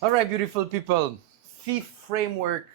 All right, beautiful people. Fifth framework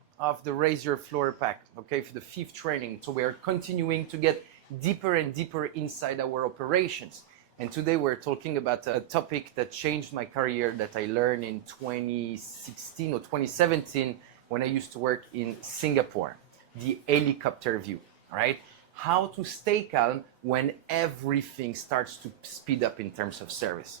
of the Raise Your Floor pack, okay, for the fifth training. So we are continuing to get deeper and deeper inside our operations. And today we're talking about a topic that changed my career that I learned in 2016 or 2017 when I used to work in Singapore, the helicopter view, right? How to stay calm when everything starts to speed up in terms of service,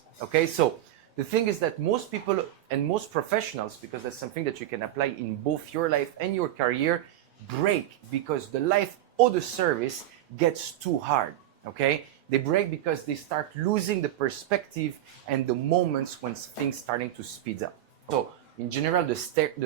okay? So the thing is that most people and most professionals, because that's something that you can apply in both your life and your career, break because the life or the service gets too hard, okay? They break because they start losing the perspective and the moments when things starting to speed up. So in general, the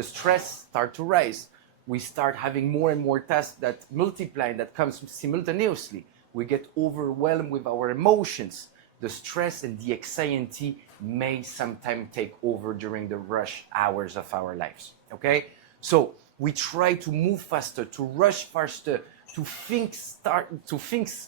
stress start to rise. We start having more and more tasks that multiply, that comes simultaneously. We get overwhelmed with our emotions. The stress and the anxiety may sometimes take over during the rush hours of our lives, okay? So we try to move faster, to rush faster, to think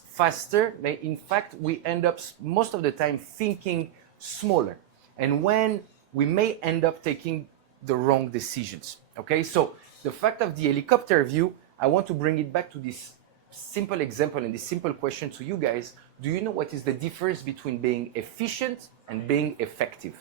faster. In fact, we end up most of the time thinking smaller. And when we may end up taking the wrong decisions, okay? So the fact of the helicopter view, I want to bring it back to this simple example and this simple question to you guys. Do you know what is the difference between being efficient and being effective?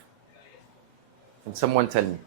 Can someone tell me?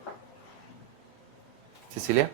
Cecilia?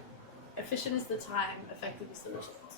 Efficient is the time, effective is the results.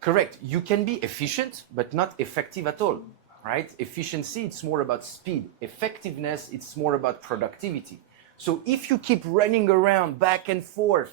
Correct. You can be efficient, but not effective at all, right? Efficiency, it's more about speed. Effectiveness, it's more about productivity. So if you keep running around back and forth,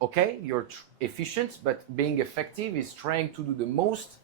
okay, you're efficient, but being effective is trying to do the most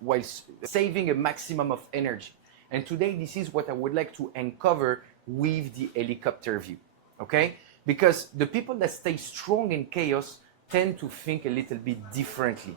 while saving a maximum of energy. And today, this is what I would like to uncover with the helicopter view, okay? Because the people that stay strong in chaos tend to think a little bit differently.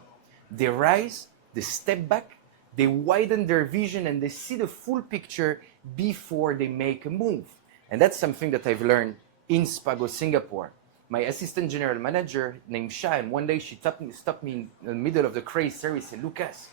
They rise, they step back, they widen their vision, and they see the full picture before they make a move. And that's something that I've learned in Spago Singapore. My assistant general manager named Shah, and one day she stopped me in the middle of the crazy service and said, Lucas,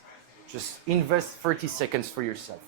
just invest 30 seconds for yourself.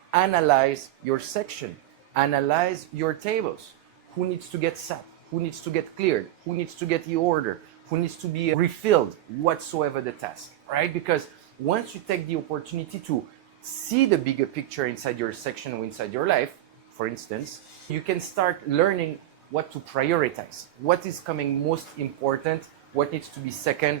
Analyze your section. Analyze your tables. Who needs to get sat? Who needs to get cleared? Who needs to get the order? Who needs to be refilled? Whatsoever the task, right? Because once you take the opportunity to see the bigger picture inside your section or inside your life, for instance, you can start learning what to prioritize, what is coming most important, what needs to be second,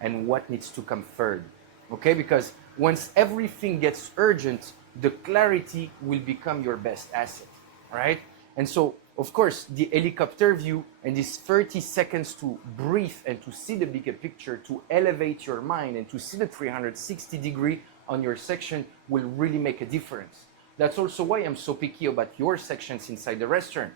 and what needs to come third, okay? Because once everything gets urgent, the clarity will become your best asset, right? And so, of course, the helicopter view and these 30 seconds to breathe and to see the bigger picture, to elevate your mind and to see the 360 degree on your section will really make a difference. That's also why I'm so picky about your sections inside the restaurant,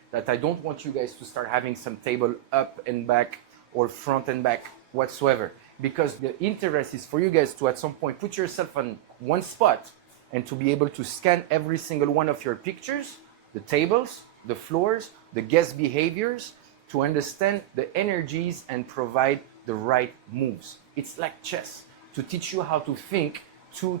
that I don't want you guys to start having some table up and back or front and back whatsoever. Because the interest is for you guys to at some point put yourself on one spot and to be able to scan every single one of your pictures, the tables, the floors, the guest behaviors, to understand the energies and provide the right moves. It's like chess, to teach you how to think 2,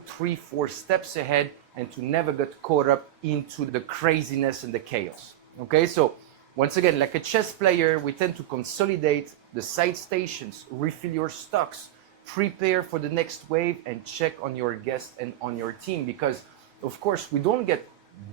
3, 4 steps ahead and to never get caught up into the craziness and the chaos. Okay, so once again, like a chess player, we tend to consolidate the side stations, refill your stocks, prepare for the next wave, and check on your guests and on your team. Because, of course, we don't get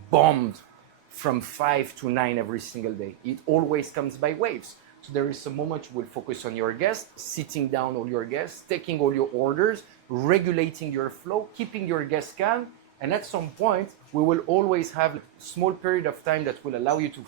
bombed from 5 to 9 every single day. It always comes by waves. So there is a moment you will focus on your guests, sitting down all your guests, taking all your orders, regulating your flow, keeping your guests calm. And at some point, we will always have a small period of time that will allow you to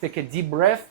take a deep breath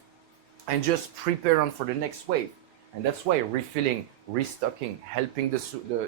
and just prepare on for the next wave. And that's why refilling, restocking, helping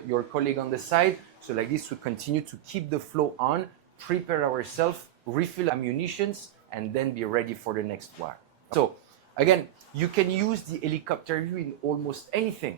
your colleague on the side. So like this, we continue to keep the flow on, prepare ourselves, refill ammunitions, and then be ready for the next war. So again, you can use the helicopter view in almost anything.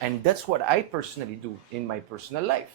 And that's what I personally do in my personal life,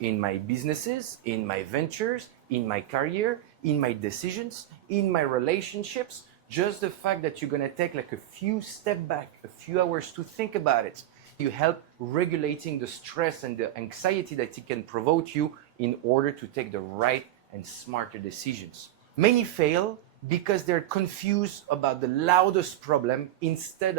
in my businesses, in my ventures, in my career, in my decisions, in my relationships. Just the fact that you're going to take like a few steps back, a few hours to think about it, you help regulating the stress and the anxiety that it can provoke you in order to take the right and smarter decisions. Many fail because they're confused about the loudest problem instead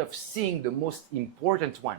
of seeing the most important one.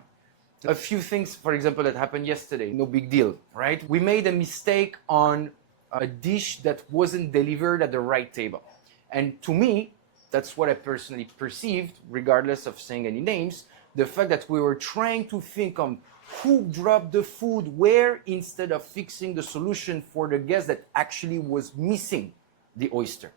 A few things, for example, that happened yesterday, no big deal, right? We made a mistake on a dish that wasn't delivered at the right table. And to me, that's what I personally perceived, regardless of saying any names, the fact that we were trying to think on who dropped the food where instead of fixing the solution for the guest that actually was missing the oyster,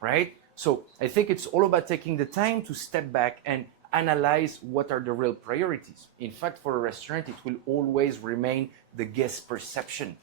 right? So I think it's all about taking the time to step back and analyze what are the real priorities. In fact, for a restaurant, it will always remain the guest perception,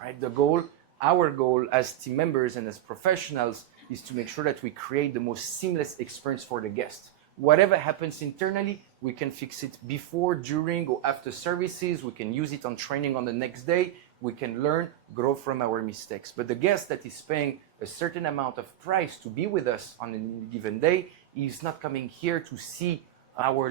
right? The goal, our goal as team members and as professionals is to make sure that we create the most seamless experience for the guest. Whatever happens internally, we can fix it before, during, or after services. We can use it on training on the next day. We can learn, grow from our mistakes. But the guest that is paying a certain amount of price to be with us on a given day is not coming here to see our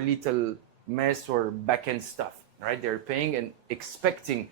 little mess or back-end stuff, right? They're paying and expecting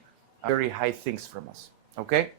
very high things from us, okay?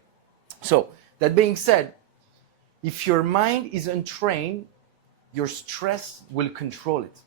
So that being said, if your mind is untrained, your stress will control it.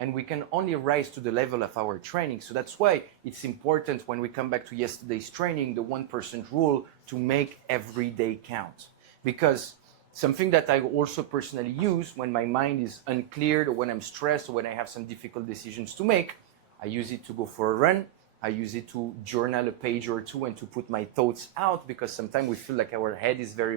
And we can only rise to the level of our training. So that's why it's important when we come back to yesterday's training, the 1% rule, to make every day count. Because something that I also personally use when my mind is uncleared or when I'm stressed or when I have some difficult decisions to make, I use it to go for a run. I use it to journal a page or two and to put my thoughts out, because sometimes we feel like our head is very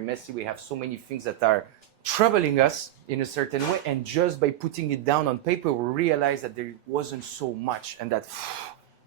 messy. We have so many things that are troubling us in a certain way, and just by putting it down on paper, we realize that there wasn't so much, and that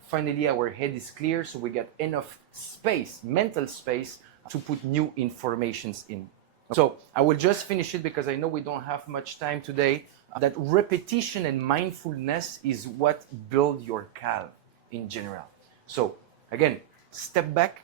finally our head is clear, so we get enough space, mental space, to put new informations in. So I will just finish it because I know we don't have much time today. That repetition and mindfulness is what build your calm in general. So again, step back,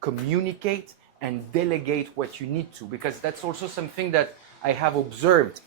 communicate, and delegate what you need to, because that's also something that I have observed.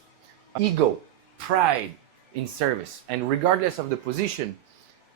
Ego, pride in service, and regardless of the position,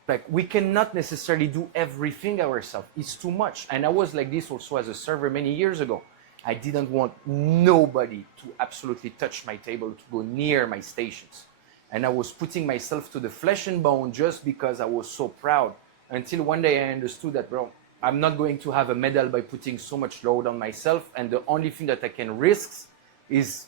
like we cannot necessarily do everything ourselves. It's too much. And I was like this also as a server many years ago. I didn't want nobody to absolutely touch my table, to go near my stations. And I was putting myself to the flesh and bone just because I was so proud. Until one day I understood that, bro, I'm not going to have a medal by putting so much load on myself. And the only thing that I can risk is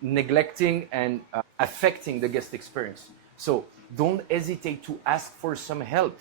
neglecting and affecting the guest experience. So don't hesitate to ask for some help,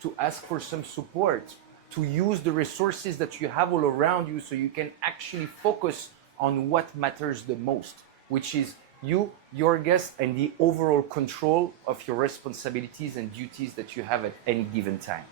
to ask for some support, to use the resources that you have all around you so you can actually focus on what matters the most, which is you, your guest, and the overall control of your responsibilities and duties that you have at any given time.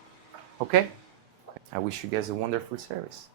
Okay? I wish you guys a wonderful service.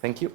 Thank you.